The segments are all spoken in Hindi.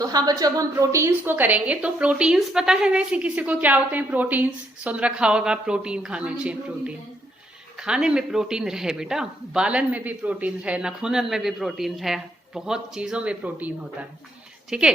तो हाँ बच्चों, अब हम प्रोटीन्स को करेंगे। तो प्रोटीन्स पता है वैसे किसी को क्या होते हैं प्रोटीन्स? सुन रखा होगा, प्रोटीन खाने चाहिए। प्रोटीन खाने में प्रोटीन रहे बेटा, बालन में भी प्रोटीन रहे, नाखूनन में भी प्रोटीन रहे, बहुत चीजों में प्रोटीन होता है। ठीक है,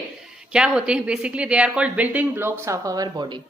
क्या होते हैं basically? They are called building blocks of our body.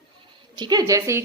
ठीक है, जैसे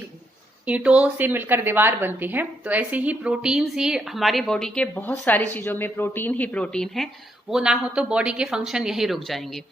ईंटों से मिलकर दीवार बनती है, तो ऐसे ही प्रोटीन ही हमारी बॉडी के बहुत सारी चीजों में प्रोटीन ही प्रोटीन है। वो ना हो तो बॉडी के फंक्शन यही रुक जाएंगे।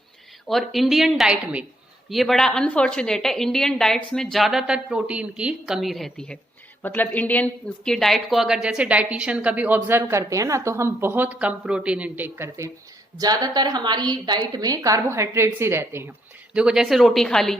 और इंडियन डाइट में ये बड़ा अनफॉर्चुनेट है, इंडियन डाइट्स में ज्यादातर प्रोटीन की कमी रहती है। मतलब इंडियन की डाइट को अगर जैसे डाइटिशियन कभी ऑब्जर्व करते हैं ना, तो हम बहुत कम प्रोटीन इंटेक करते हैं। ज्यादातर हमारी डाइट में कार्बोहाइड्रेट्स ही रहते हैं। देखो जैसे रोटी खा ली,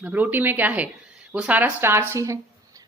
अब रोटी में क्या है? वो सारा स्टार्च ही है,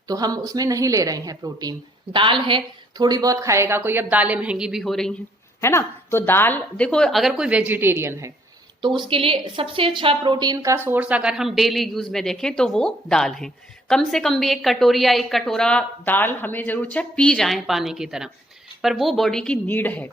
तो हम उसमें नहीं ले रहे हैं प्रोटीन। दाल है, थोड़ी बहुत खाएगा कोई, अब दालें महंगी भी हो रही हैं, है ना? तो दाल देखो, अगर कोई वेजिटेरियन है तो उसके लिए सबसे अच्छा प्रोटीन का सोर्स अगर हम डेली यूज में देखें तो वो दाल है। कम से कम भी एक कटोरी या एक कटोरा दाल हमें जरूर चाहे पी जाए पानी की तरह, पर वो बॉडी की नीड है।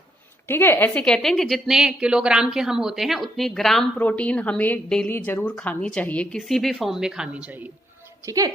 ठीक है, ऐसे कहते हैं कि जितने किलोग्राम के हम होते हैं उतनी ग्राम प्रोटीन हमें डेली जरूर खानी चाहिए, किसी भी फॉर्म में खानी चाहिए। ठीक है,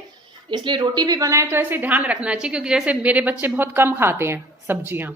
इसलिए रोटी भी बनाए तो ऐसे ध्यान रखना चाहिए, क्योंकि जैसे मेरे बच्चे बहुत कम खाते हैं सब्जियां,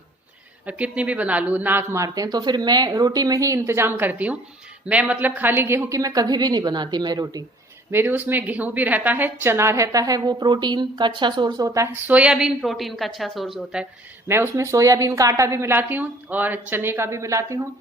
कितनी भी बना लूं नाक मारते हैं, तो फिर मैं रोटी में ही इंतजाम करती हूँ। मैं मतलब खाली गेहूं की मैं कभी भी नहीं बनाती मैं रोटी, मेरी उसमें गेहूं भी रहता है, चना रहता है, वो प्रोटीन का अच्छा सोर्स होता है, सोयाबीन प्रोटीन का अच्छा सोर्स होता है। मैं उसमें सोयाबीन का आटा भी मिलाती हूँ और चने का भी मिलाती हूँ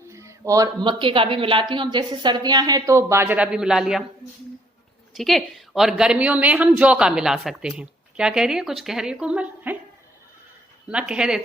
और मक्के का भी मिलाती हूँ। जैसे सर्दियां हैं तो बाजरा भी मिला लिया। ठीक है, और गर्मियों में हम जौ का मिला सकते हैं। क्या कह रही है? कुछ कह रही है कोमल? है ना, कह रहे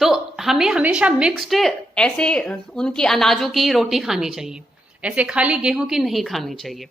तो हमें हमेशा मिक्स्ड ऐसे उनकी अनाजों की रोटी खानी चाहिए, ऐसे खाली गेहूं की नहीं खानी चाहिए।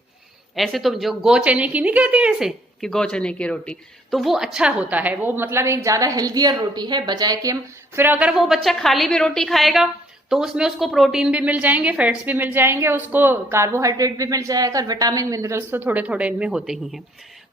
ऐसे तो जो गौ चने की नहीं कहते हैं ऐसे कि गौ चने की रोटी, तो वो अच्छा होता है, वो मतलब एक ज्यादा हेल्दियर रोटी है, बजाय कि हम फिर अगर वो बच्चा खाली भी रोटी खाएगा तो उसमें उसको प्रोटीन भी मिल जाएंगे, फैट्स भी मिल जाएंगे, उसको कार्बोहाइड्रेट भी मिल जाएगा, विटामिन मिनरल्स तो थोड़े थोड़े इनमें होते ही हैं।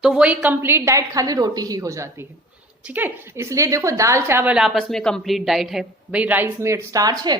तो वो एक कंप्लीट डाइट खाली रोटी ही हो जाती है। ठीक है, इसलिए देखो दाल चावल आपस में कंप्लीट डाइट है भाई, राइस में स्टार्च है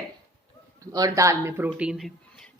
और दाल में प्रोटीन है।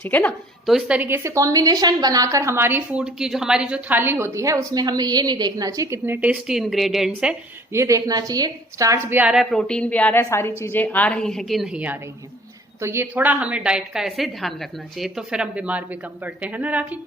ठीक है ना, तो इस तरीके से कॉम्बिनेशन बनाकर हमारी फूड की जो हमारी जो थाली होती है उसमें हमें ये नहीं देखना चाहिए कितने टेस्टी इंग्रेडिएंट्स है, ये देखना चाहिए स्टार्च भी आ रहा है, प्रोटीन भी आ रहा है, सारी चीजें आ रही हैं कि नहीं आ रही हैं। तो ये थोड़ा हमें डाइट का ऐसे ध्यान रखना चाहिए, तो फिर हम बीमार भी कम पड़ते हैं ना राखी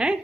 है।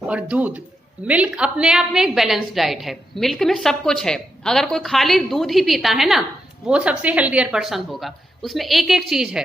और दूध, मिल्क अपने आप में एक बैलेंस डाइट है, मिल्क में सब कुछ है। अगर कोई खाली दूध ही पीता है ना, वो सबसे हेल्दियर पर्सन होगा, उसमें एक एक चीज है,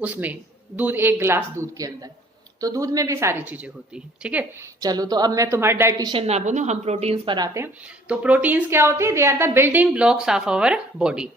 उसमें दूध, एक गिलास दूध के अंदर, तो दूध में भी सारी चीजें होती हैं। ठीक है, चलो तो अब मैं तुम्हारी डाइटिशियन ना बनूं, हम प्रोटीन्स पर आते हैं। तो प्रोटीन्स क्या होते हैं? They are the building blocks of our body.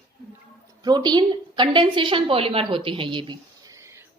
Protein condensation polymer होते हैं, ये भी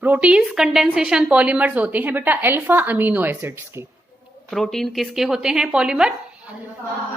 प्रोटीन्स कंडेंसेशन पॉलीमर्स होते हैं बेटा अल्फा अमीनो एसिड्स के। प्रोटीन किसके होते हैं पॉलीमर?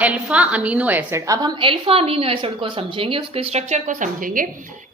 Alpha amino acid. अब हम अल्फा अमीनो एसिड को समझेंगे, उसके स्ट्रक्चर को समझेंगे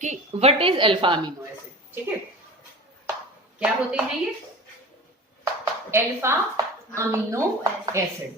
कि what is alpha amino acid. ठीक है, क्या होते हैं ये? अल्फा अमीनो एसिड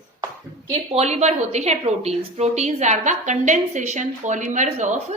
के पॉलीमर होते हैं proteins. Proteins are the condensation polymers of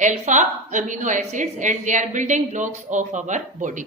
alpha amino acids and they are building blocks of our body.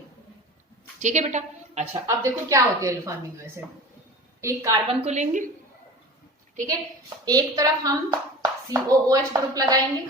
ठीक है बेटा, अच्छा अब देखो क्या होते हैं अल्फा अमीनो एसिड। एक कार्बन को लेंगे, ठीक है, एक तरफ हम COOH ग्रुप लगाएंगे,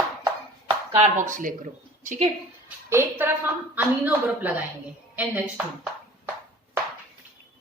कार्बोक्सिलिक ग्रुप। ठीक है, एक तरफ हम अमीनो ग्रुप लगाएंगे NH2।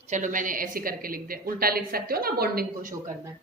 चलो मैंने ऐसे करके लिख दिया, उल्टा लिख सकते हो ना, बॉन्डिंग को शो करना है।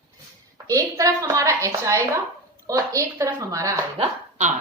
एक तरफ हमारा H आएगा और एक तरफ हमारा आएगा R।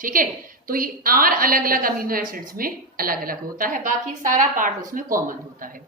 ठीक है, तो ये R अलग अलग अमीनो एसिड्स में अलग अलग होता है, बाकी सारा पार्ट उसमें कॉमन होता है।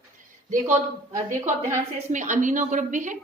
देखो देखो अब ध्यान से, इसमें अमीनो ग्रुप भी है,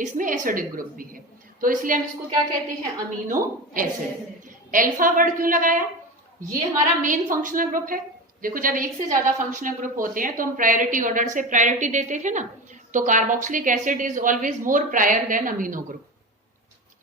इसमें एसिडिक ग्रुप भी है, तो इसलिए हम इसको क्या कहते हैं? Amino acid. अल्फा वर्ड क्यों लगाया? ये हमारा मेन फंक्शनल ग्रुप है। देखो जब एक से ज्यादा फंक्शनल ग्रुप होते हैं तो हम प्रायोरिटी ऑर्डर से प्रायोरिटी देते थे ना, तो carboxylic acid is always more prior than amino group,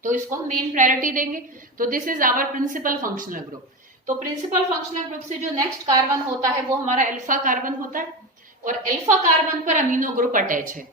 तो इसको हम मेन प्रायोरिटी देंगे। तो this is our principal functional group. तो प्रिंसिपल फंक्शनल ग्रुप से जो नेक्स्ट कार्बन होता है वो हमारा अल्फा कार्बन होता है, और अल्फा कार्बन पर अमीनो ग्रुप अटैच है,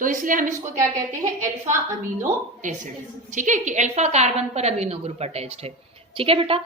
तो इसलिए हम इसको क्या कहते हैं? Alpha amino acid. ठीक है, कि अल्फा कार्बन पर अमीनो ग्रुप अटैच्ड है। ठीक है बेटा,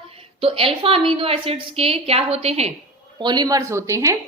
तो अल्फा अमीनो एसिड्स के क्या होते हैं? पॉलीमर्स होते हैं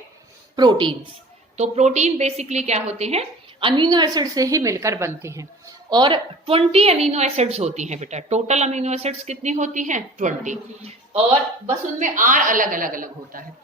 प्रोटीन्स। तो प्रोटीन बेसिकली क्या होते हैं, अमीनो एसिड से ही मिलकर बनते हैं और 20 अमीनो एसिड्स होती हैं बेटा। टोटल अमीनो एसिड्स कितनी होती हैं? 20। और बस उनमें आर अलग अलग अलग होता है।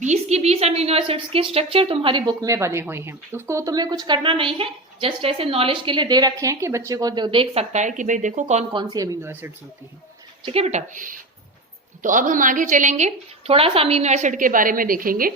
20 की 20 अमीनो एसिड्स के स्ट्रक्चर तुम्हारी बुक में बने हुए हैं, उसको तुम्हें कुछ करना नहीं है, जस्ट ऐसे नॉलेज के लिए दे रखे हैं कि बच्चे को देख सकता है कि भाई देखो कौन कौन सी अमीनो एसिड्स होती हैं। ठीक है बेटा। तो अब हम आगे चलेंगे, थोड़ा सा अमीनो एसिड के बारे में देखेंगे,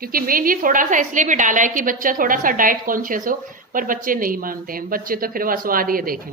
क्योंकि मेनली थोड़ा सा इसलिए भी डाला है कि बच्चा थोड़ा सा डाइट कॉन्शियस हो, पर बच्चे नहीं मानते हैं। बच्चे तो फिर वह स्वाद ये देखें,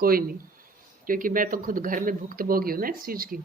कोई नहीं, क्योंकि मैं तो खुद घर में भुक्तभोगी हूं ना इस चीज की।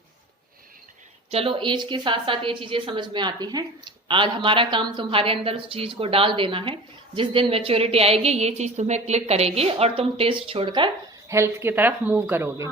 चलो, एज के साथ साथ ये चीजें समझ में आती हैं। आज हमारा काम तुम्हारे अंदर उस चीज को डाल देना है। जिस दिन मैच्योरिटी आएगी ये चीज तुम्हें क्लिक करेगी और तुम टेस्ट छोड़कर हेल्थ की तरफ मूव करोगे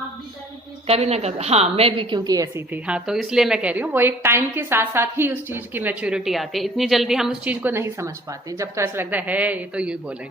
कभी ना कभी। हाँ, मैं भी क्योंकि ऐसी थी। हाँ, तो इसलिए मैं कह रही हूँ वो एक टाइम के साथ साथ ही उस चीज की मैच्योरिटी आती है। इतनी जल्दी हम उस चीज को नहीं समझ पाते, जब तो ऐसा लगता है ये तो यूं बोले।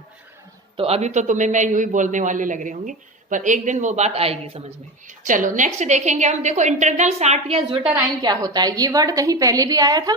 तो अभी तो तुम्हें मैं यूं ही बोलने वाली लग रही होंगी, पर एक दिन वो बात आएगी समझ में। चलो नेक्स्ट देखेंगे हम। देखो, इंटरनल साल्ट या ज्विटराइन क्या होता है? ये वर्ड कहीं पहले भी आया था,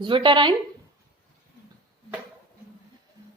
ज्विटराइन।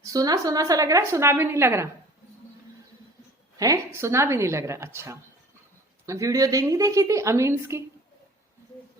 सुना सुना सा लग रहा है, सुना भी नहीं लग रहा है, सुना भी नहीं लग रहा। अच्छा, वीडियो नहीं देखी थी अमीन्स की?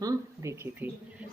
देखी थी,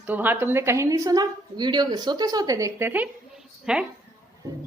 तो वहां तुमने कहीं नहीं सुना? वीडियो सोते सोते देखते थे हैं?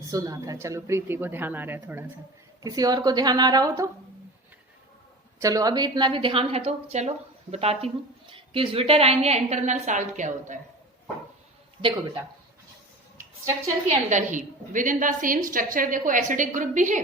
सुना था। चलो, प्रीति को ध्यान आ रहा है थोड़ा सा, किसी और को ध्यान आ रहा हो तो चलो, अभी इतना भी ध्यान है तो चलो बताती हूँ कि ज्विटराइन या इंटरनल साल्ट क्या होता है। देखो बेटा, स्ट्रक्चर के अंदर ही within the same structure देखो एसिडिक ग्रुप भी है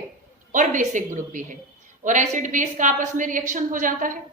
और बेसिक ग्रुप भी है, और एसिड बेस का आपस में रिएक्शन हो जाता है।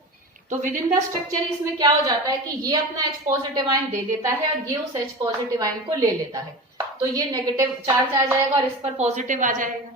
तो विद इन द स्ट्रक्चर इसमें क्या हो जाता है कि ये अपना H पॉजिटिव आयन दे देता है और ये उस H पॉजिटिव आयन को ले लेता है, तो ये नेगेटिव चार्ज आ जाएगा और इस पर पॉजिटिव आ जाएगा।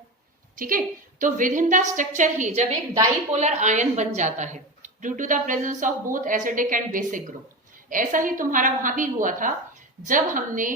ठीक है, तो विद इन द स्ट्रक्चर ही जब एक डाईपोलर आयन बन जाता है due to the presence of both acidic and basic group. ऐसा ही तुम्हारा वहां भी हुआ था जब हमने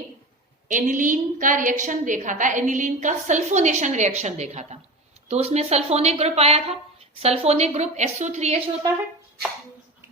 एनिलीन का रिएक्शन देखा था, एनिलीन का सल्फोनेशन रिएक्शन देखा था, तो उसमें सल्फोनिक ग्रुप आया था। सल्फोनिक ग्रुप SO3H होता है।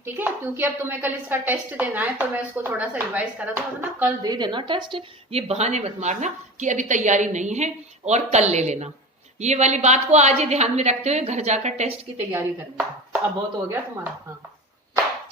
ठीक है, क्योंकि अब तुम्हें कल इसका टेस्ट देना है तो मैं इसको थोड़ा सा रिवाइज करा दूंगा ना, कल दे देना टेस्ट। ये बहाने मत मारना कि अभी तैयारी नहीं है और कल ले लेना। ये वाली बात को आज ही ध्यान में रखते हुए घर जाकर टेस्ट की तैयारी करनी है। अब बहुत हो गया तुम्हारा। हाँ,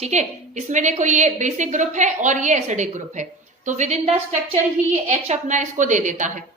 ठीक है, इसमें देखो ये बेसिक ग्रुप है और ये एसिडिक ग्रुप है, तो विद इन द स्ट्रक्चर ही ये H अपना इसको दे देता है।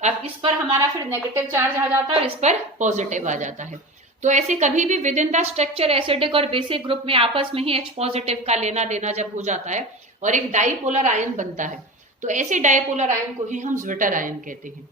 अब इस पर हमारा फिर नेगेटिव चार्ज आ जाता है और इस पर पॉजिटिव आ जाता है। तो ऐसे कभी भी with in the structure acidic और बेसिक ग्रुप में आपस में ही H पॉजिटिव का लेना देना जब हो जाता है और एक डाईपोलर आयन बनता है, तो ऐसे डाईपोलर आयन को ही हम ज्विटर आयन कहते हैं।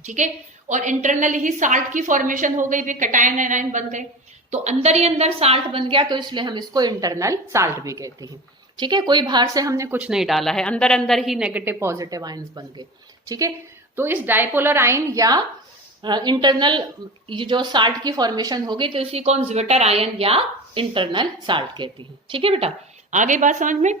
ठीक है, और इंटरनली ही साल्ट की फॉर्मेशन हो गई, कटायन एनायन बन गए, तो अंदर ही अंदर साल्ट बन गया, तो इसलिए हम इसको इंटरनल साल्ट भी कहते हैं। ठीक है, कोई बाहर से हमने कुछ नहीं डाला है, अंदर अंदर ही नेगेटिव पॉजिटिव आयंस बन गए। ठीक है, तो इस डाईपोलर आयन या इंटरनल ये जो साल्ट की फॉर्मेशन होगी, तो इसी को हम ज्विटर आयन या इंटरनल साल्ट कहते हैं। ठीक है बेटा, आगे बात समझ में?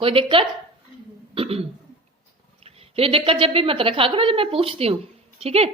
कोई दिक्कत? फिर दिक्कत जब भी मत रखा करो जब मैं पूछती हूँ। ठीक है,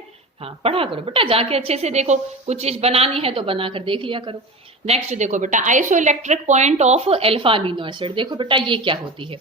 हाँ, पढ़ा करो बेटा, जाके अच्छे से देखो, कुछ चीज बनानी है तो बनाकर देख लिया करो। नेक्स्ट देखो बेटा, iso electric point of alpha amino acid. देखो बेटा, ये क्या होती है?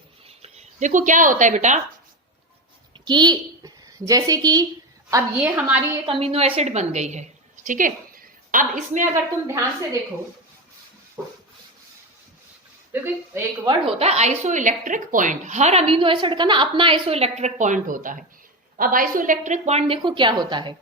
देखो क्या होता है बेटा कि जैसे कि अब ये हमारी एक अमीनो एसिड बन गई है। ठीक है, अब इसमें अगर तुम ध्यान से देखो, देखो एक वर्ड होता है आइसो इलेक्ट्रिक पॉइंट। हर अमीनो एसिड का ना अपना आइसो इलेक्ट्रिक पॉइंट होता है। अब आइसो इलेक्ट्रिक पॉइंट देखो क्या होता है।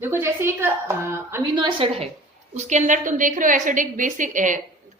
देखो जैसे एक अमीनो एसिड है, उसके अंदर तुम देख रहे हो एसिडिक बेसिक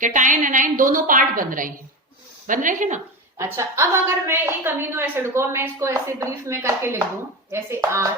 कैटायन एनायन दोनों पार्ट बन रहे हैं ना। अच्छा, अब अगर मैं एक अमीनो एसिड को मैं इसको ऐसे ब्रीफ में करके लिख दूं, ऐसे R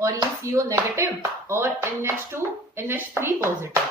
और ये CO नेगेटिव और NH2 NH3 पॉजिटिव।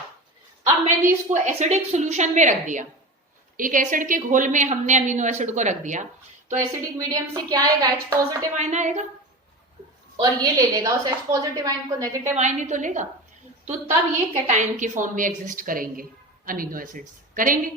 अब मैंने इसको एसिडिक सोल्यूशन में रख दिया, एक एसिड के घोल में हमने अमीनो एसिड को रख दिया, तो एसिडिक मीडियम से क्या आएगा? H पॉजिटिव आयन आएगा और ये ले लेगा उस H पॉजिटिव आयन को, नेगेटिव आयन ही तो लेगा। तो तब ये कैटायन की फॉर्म में एग्जिस्ट करेंगे, अमीनो एसिड्स करेंगे।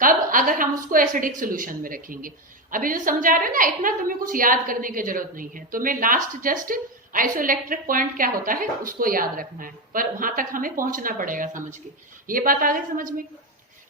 कब? अगर हम उसको एसिडिक सोल्यूशन में रखेंगे। अभी जो समझा रहे हो ना, इतना तुम्हें कुछ याद करने की जरूरत नहीं है, तुम्हें लास्ट जस्ट आइसोइलेक्ट्रिक पॉइंट क्या होता है उसको याद रखना है, पर वहां तक हमें पहुंचना पड़ेगा समझ के। ये बात आ गई समझ में?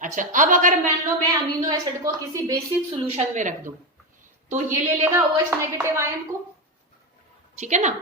अच्छा, अब अगर मान लो मैं अमीनो एसिड को किसी बेसिक सोल्यूशन में रख दूं, तो ये ले लेगा OH नेगेटिव आयन को, ठीक है ना,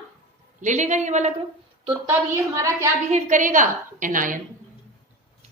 ले लेगा ये वाला ग्रुप। तो तब ये हमारा क्या बिहेव करेगा, एनायन।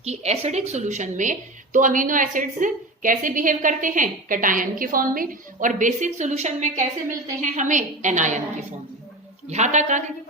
कि एसिडिक सोल्यूशन में तो अमीनो एसिड्स कैसे बिहेव करते हैं, कैटायन की फॉर्म में, और बेसिक सोल्यूशन में कैसे मिलते हैं हमें, एनायन की फॉर्म में। यहां तक आ गए।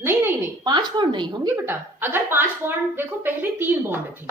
नहीं नहीं नहीं, 5 बॉन्ड नहीं होंगे बेटा। अगर 5 बॉन्ड, देखो पहले 3 बॉन्ड थे,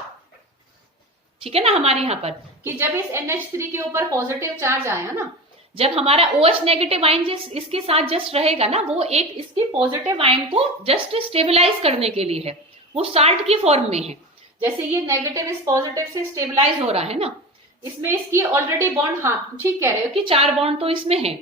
ठीक है ना, हमारे यहाँ पर कि जब इस NH3 के ऊपर पॉजिटिव चार्ज आया ना, जब हमारा OH नेगेटिव आयन इसके साथ जस्ट रहेगा ना, वो एक इसके पॉजिटिव आयन को जस्ट स्टेबलाइज करने के लिए है, वो साल्ट की फॉर्म में है। जैसे ये नेगेटिव इस पॉजिटिव से स्टेबलाइज हो रहा है ना, इसमें इसकी ऑलरेडी बॉन्ड, हाँ ठीक कह रहे हो कि 4 बॉन्ड तो इसमें है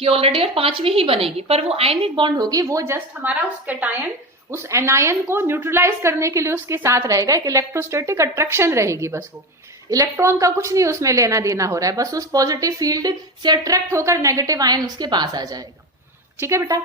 कि ऑलरेडी, और 5वीं ही बनेगी, पर वो आयनिक बॉन्ड होगी, वो जस्ट हमारा उस कैटायन, उस एनायन को न्यूट्रलाइज करने के लिए उसके साथ रहेगा। एक इलेक्ट्रोस्टैटिक अट्रैक्शन रहेगी बस, वो इलेक्ट्रॉन का कुछ नहीं उसमें लेना देना हो रहा है, बस उस पॉजिटिव फील्ड से अट्रैक्ट होकर नेगेटिव आयन उसके पास आ जाएगा। ठीक है बेटा,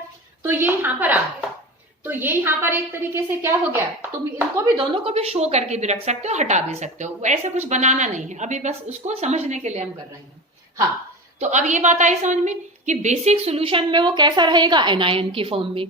तो ये यहाँ पर आ गया। तो ये यहाँ पर एक तरीके से क्या हो गया, तुम इनको भी दोनों को भी शो करके भी रख सकते हो, हटा भी सकते हो, ऐसा कुछ बनाना नहीं है अभी, बस उसको समझने के लिए हम कर रहे हैं। हाँ, तो अब ये बात आई समझ में कि बेसिक सोल्यूशन में वो कैसा रहेगा, एनायन की फॉर्म में।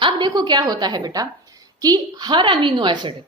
अब देखो क्या होता है बेटा कि हर अमीनो एसिड,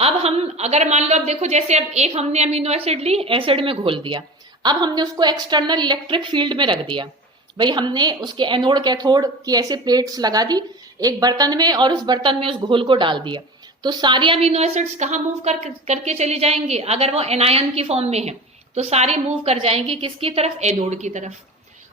अब हम अगर मान लो, अब देखो जैसे अब एक हमने अमीनो एसिड ली, एसिड में घोल दिया, अब हमने उसको एक्सटर्नल इलेक्ट्रिक फील्ड में रख दिया, भाई हमने उसके एनोड कैथोड की ऐसे प्लेट्स लगा दी एक बर्तन में, और उस बर्तन में उस घोल को डाल दिया, तो सारी अमीनो एसिड्स कहाँ मूव करके चली जाएंगी, अगर वो एनायन की फॉर्म में है तो सारी मूव कर जाएंगी किसकी तरफ, एनोड की तरफ,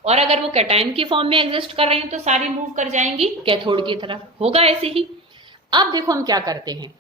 और अगर वो कैटायन की फॉर्म में एग्जिस्ट कर रही है तो सारी मूव कर जाएंगी कैथोड की तरफ, होगा ऐसे ही। अब देखो हम क्या करते हैं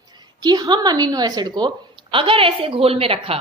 कि हम अमीनो एसिड को अगर ऐसे घोल में रखा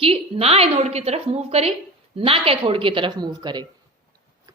कि ना एनोड की तरफ मूव करे ना कैथोड की तरफ मूव करे,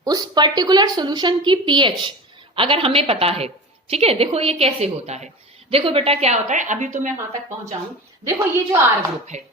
उस पर्टिकुलर सॉल्यूशन की पीएच अगर हमें पता है, ठीक है, देखो ये कैसे होता है, देखो बेटा क्या होता है, अभी तो मैं वहां तक पहुंचाऊं। देखो ये जो R ग्रुप है,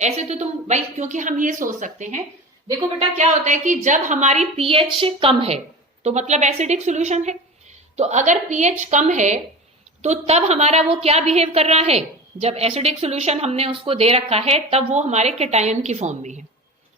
ऐसे तो तुम भाई, क्योंकि हम ये सोच सकते हैं, देखो बेटा क्या होता है कि जब हमारी पीएच कम है तो मतलब एसिडिक सॉल्यूशन है, तो अगर पीएच कम है तो तब हमारा वो क्या बिहेव कर रहा है, जब एसिडिक सॉल्यूशन हमने उसको दे रखा है तब वो हमारे कैटायन की फॉर्म में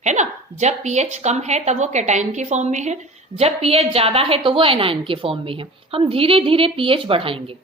है ना, जब पीएच कम है तब वो कैटायन की फॉर्म में है, जब पीएच ज्यादा है तो वो एनायन की फॉर्म में है। हम धीरे धीरे पीएच बढ़ाएंगे,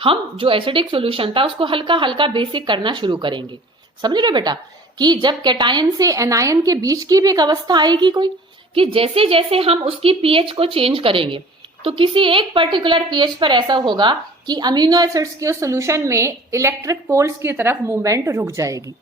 हम जो एसिडिक सॉल्यूशन था उसको हल्का हल्का बेसिक करना शुरू करेंगे, समझ रहे बेटा, कि जब कैटायन से एनायन के बीच की भी एक अवस्था आएगी कोई, कि जैसे जैसे हम उसकी पीएच को चेंज करेंगे तो किसी एक पर्टिकुलर पीएच पर ऐसा होगा कि अमीनो एसिड्स के सॉल्यूशन में इलेक्ट्रिक पोल्स की तरफ मूवमेंट रुक जाएगी,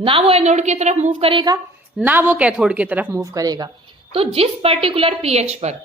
ना वो एनोड की तरफ मूव करेगा ना वो कैथोड की तरफ मूव करेगा। तो जिस पर्टिकुलर पीएच पर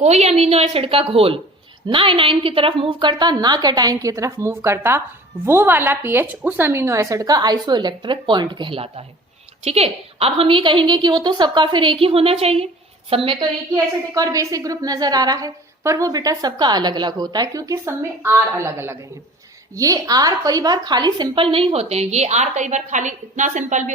कोई अमीनो एसिड का घोल ना एनायन की तरफ मूव करता ना कैटायन की तरफ मूव करता, वो वाला पीएच उस अमीनो एसिड का आइसोइलेक्ट्रिक पॉइंट कहलाता है। ठीक है, अब हम ये कहेंगे कि वो तो सबका फिर एक ही होना चाहिए, सब में तो एक ही एसिडिक और बेसिक ग्रुप नजर आ रहा है, पर वो बेटा सबका अलग अलग होता है क्योंकि सब में R अलग अलग है। ये R कई बार खाली सिंपल नहीं होते हैं, ये R कई बार खाली इतना सिंपल भी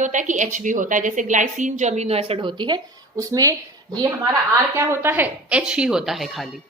होता है कि H भी होता है, जैसे ग्लाइसिन जो अमीनो एसिड होती है उसमें ये हमारा R क्या होता है, H ही होता है खाली।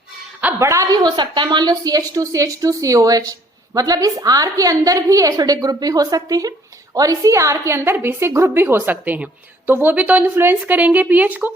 अब बड़ा भी हो सकता है, मान लो CH2CH2COH, मतलब इस R के अंदर भी एसिडिक ग्रुप भी हो सकते हैं और इसी R के अंदर बेसिक ग्रुप भी हो सकते हैं, तो वो भी तो इन्फ्लुएंस करेंगे पीएच को।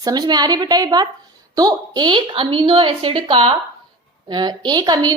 समझ में आ रही बेटा ये बात? तो एक अमीनो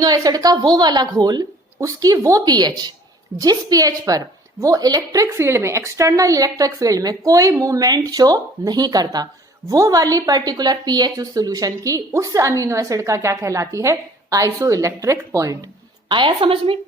एसिड का वो वाला घोल, उसकी वो पीएच, जिस पीएच पर वो इलेक्ट्रिक फील्ड में, एक्सटर्नल इलेक्ट्रिक फील्ड में कोई मूवमेंट शो नहीं करता, वो वाली पर्टिकुलर पीएच उस सॉल्यूशन की, उस अमीनो एसिड का क्या कहलाती है, आइसो इलेक्ट्रिक पॉइंट। आया समझ में?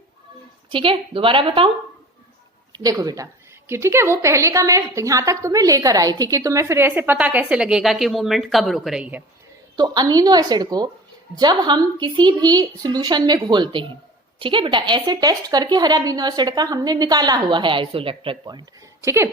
ठीक है, दोबारा बताऊं, देखो बेटा कि ठीक है, वो पहले का मैं यहां तक तुम्हें लेकर आई थी कि तुम्हें फिर ऐसे पता कैसे लगेगा कि मूवमेंट कब रुक रही है। तो अमीनो एसिड को जब हम किसी भी सॉल्यूशन में घोलते हैं, ठीक है बेटा, ऐसे टेस्ट करके हर अमीनो एसिड का हमने निकाला हुआ है आइसोइलेक्ट्रिक पॉइंट। ठीक है,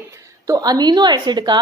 तो अमीनो एसिड का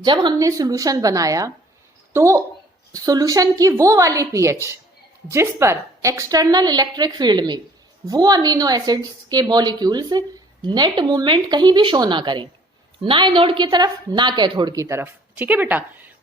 जब हमने सॉल्यूशन बनाया तो सॉल्यूशन की वो वाली पीएच जिस पर एक्सटर्नल इलेक्ट्रिक फील्ड में वो अमीनो एसिड्स के मॉलिक्यूल्स नेट मूवमेंट कहीं भी शो ना करें, ना एनोड की तरफ ना कैथोड की तरफ। ठीक है बेटा,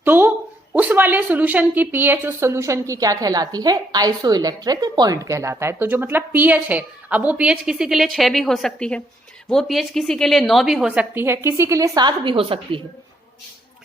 तो उस वाले सोल्यूशन की पीएच उस सोल्यूशन की क्या कहलाती है, आइसोइलेक्ट्रिक पॉइंट कहलाता है। तो जो मतलब पीएच है, अब वो पीएच किसी के लिए 6 भी हो सकती है, वो पीएच किसी के लिए 9 भी हो सकती है, किसी के लिए 7 भी हो सकती है।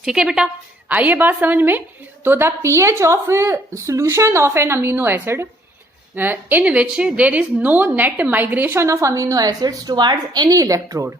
ठीक है बेटा, आइए बात समझ में। तो the pH of solution of an amino acid in which there is no net migration of amino acids towards any electrode,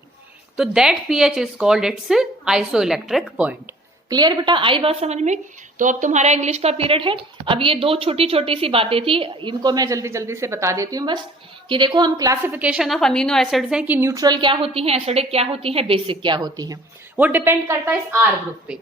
तो that pH is called its isoelectric point। Clear बेटा, आई बात समझ में। तो अब तुम्हारा इंग्लिश का पीरियड है। अब ये 2 छोटी छोटी सी बातें थी, इनको मैं जल्दी जल्दी से बता देती हूँ बस, कि देखो हम क्लासिफिकेशन ऑफ अमीनो एसिड्स हैं कि न्यूट्रल क्या होती हैं, एसिडिक क्या होती हैं, बेसिक क्या होती हैं। वो डिपेंड करता है इस आर ग्रुप पे।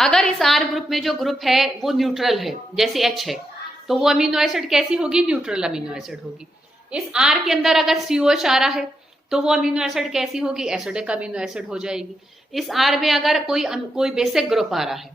अगर इस आर ग्रुप में जो ग्रुप है वो न्यूट्रल है, जैसे एच है, तो वो अमीनो एसिड कैसी होगी, न्यूट्रल अमीनो एसिड होगी। इस आर के अंदर अगर COH आ रहा है तो वो अमीनो एसिड कैसी होगी, एसिडिक अमीनो एसिड हो जाएगी। इस आर में अगर कोई बेसिक ग्रुप आ रहा है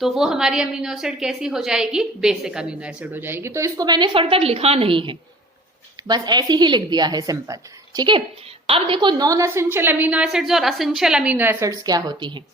तो वो हमारी अमीनो एसिड कैसी हो जाएगी, बेसिक अमीनो एसिड हो जाएगी। तो इसको मैंने फर्दर लिखा नहीं है, बस ऐसे ही लिख दिया है सिंपल। ठीक है, अब देखो नॉन एसेंशियल अमीनो एसिड्स और एसेंशियल अमीनो एसिड्स क्या होती हैं।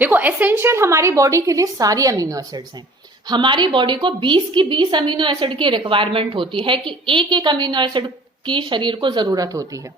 देखो एसेंशियल हमारी बॉडी के लिए सारी अमीनो एसिड्स हैं। हमारी बॉडी को 20 की 20 अमीनो एसिड की रिक्वायरमेंट होती है कि एक एक अमीनो एसिड की शरीर को जरूरत होती है,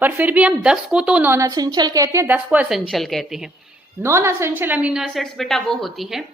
पर फिर भी हम 10 को तो नॉन एसेंशियल कहते हैं, 10 को एसेंशियल कहते हैं। नॉन एसेंशियल अमीनो एसिड्स बेटा वो होती हैं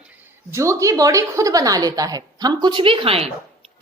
जो कि बॉडी खुद बना लेता है। हम कुछ भी खाएं,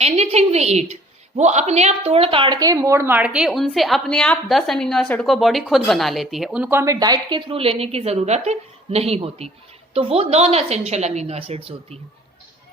एनीथिंग वी ईट, वो अपने आप तोड़ ताड़ के मोड़ मार के उनसे अपने आप 10 अमीनो एसिड को बॉडी खुद बना लेती है। उनको हमें डाइट के थ्रू लेने की जरूरत नहीं होती, तो वो नॉन एसेंशियल अमीनो एसिड्स होती हैं।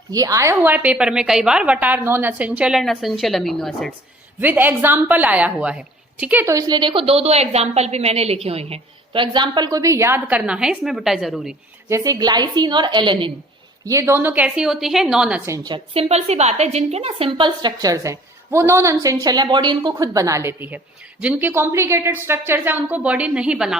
ये आया हुआ है पेपर में कई बार, what are non essential and essential amino acids, with example आया हुआ है। ठीक है, तो इसलिए देखो 2 एग्जाम्पल भी मैंने लिखे हुए हैं, तो एग्जाम्पल को भी याद करना है इसमें बेटा जरूरी। जैसे ग्लाइसिन और एलेनिन, ये दोनों कैसी होती है, नॉन एसेंशियल। सिंपल सी बात है, जिनके ना सिंपल स्ट्रक्चर्स हैं वो नॉन एसेंशियल है, बॉडी इनको खुद बना लेती है। जिनके कॉम्प्लिकेटेड स्ट्रक्चर्स है उनको बॉडी नहीं बना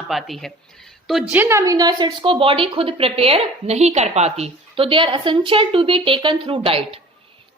पाती है। तो जिन अमीनो एसिड्स को बॉडी खुद प्रिपेयर नहीं कर पाती, तो they are essential to be taken through diet.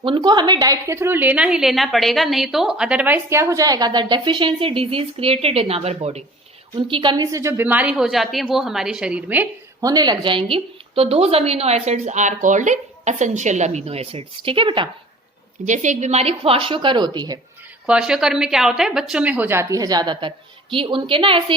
उनको हमें डाइट के थ्रू लेना ही लेना पड़ेगा, नहीं तो अदरवाइज क्या हो जाएगा, the deficiency disease created in our body. उनकी कमी से जो बीमारी हो जाती है वो हमारे शरीर में होने लग जाएंगी। तो those amino acids are called essential amino acids. ठीक है बेटा, जैसे एक बीमारी ख्वाशोकर होती है। ख्वाशोकर में क्या होता है, बच्चों में हो जाती है ज्यादातर, कि उनके ना ऐसे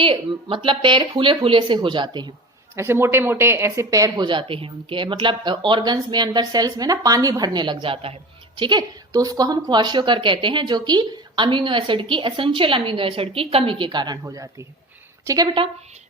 मतलब पैर फूले फूले से हो जाते हैं, ऐसे मोटे मोटे ऐसे पैर हो जाते हैं उनके, मतलब ऑर्गन्स में अंदर सेल्स में ना पानी भरने लग जाता है। ठीक है, तो उसको हम ख्वाशोकर कहते हैं, जो कि अमीनो एसिड की, एसेंशियल अमीनो एसिड की कमी के कारण हो जाती है। ठीक है बेटा,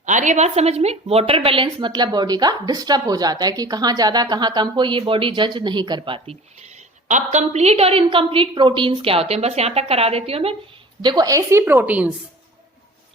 आ रही है बात समझ में। वाटर बैलेंस मतलब बॉडी का डिस्टर्ब हो जाता है कि कहाँ ज्यादा कहाँ कम हो, ये बॉडी जज नहीं कर पाती। अब कंप्लीट और इनकम्प्लीट प्रोटीन्स क्या होते हैं, बस यहां तक करा देती हूं मैं। देखो ऐसी प्रोटीन्स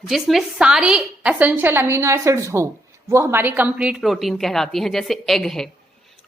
जिसमें सारी एसेंशियल अमीनो एसिड्स हों वो हमारी कंप्लीट प्रोटीन कहलाती हैं। जैसे एग है,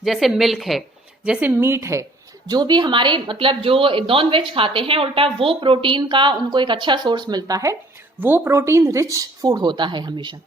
जैसे मिल्क है, जैसे मीट है। जो भी हमारे मतलब जो नॉन वेज खाते हैं, उल्टा वो प्रोटीन का उनको एक अच्छा सोर्स मिलता है, वो प्रोटीन रिच फूड होता है हमेशा।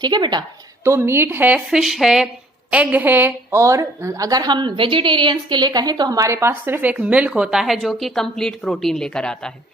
ठीक है बेटा, तो मीट है, फिश है, एग है, और अगर हम वेजिटेरियंस के लिए कहें तो हमारे पास सिर्फ एक मिल्क होता है जो कि कंप्लीट प्रोटीन लेकर आता है।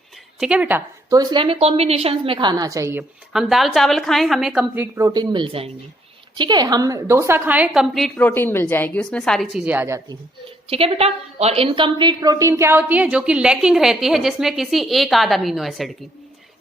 ठीक है बेटा, तो इसलिए हमें कॉम्बिनेशंस में खाना चाहिए। हम दाल चावल खाएं, हमें कंप्लीट प्रोटीन मिल जाएंगे। ठीक है, हम डोसा खाएं, कंप्लीट प्रोटीन मिल जाएगी, उसमें सारी चीजें आ जाती हैं। ठीक है बेटा, और इनकम्प्लीट प्रोटीन क्या होती है, जो कि लैकिंग रहती है, जिसमें किसी एक आध अमीनो एसिड की।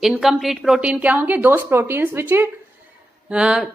इनकम्प्लीट प्रोटीन क्या होंगे, those proteins which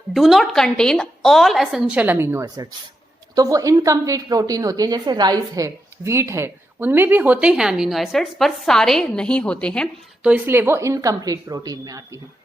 do not contain all essential amino acids, तो वो इनकम्प्लीट प्रोटीन होती है। जैसे राइस है, व्हीट है, उनमें भी होते हैं अमीनो एसिड्स पर सारे नहीं होते हैं, तो इसलिए वो इनकम्प्लीट प्रोटीन में आती है।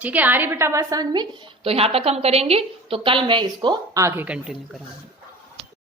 ठीक है, आ रही बेटा बात समझ में। तो यहां तक हम करेंगे, तो कल मैं इसको आगे कंटिन्यू कराऊंगी।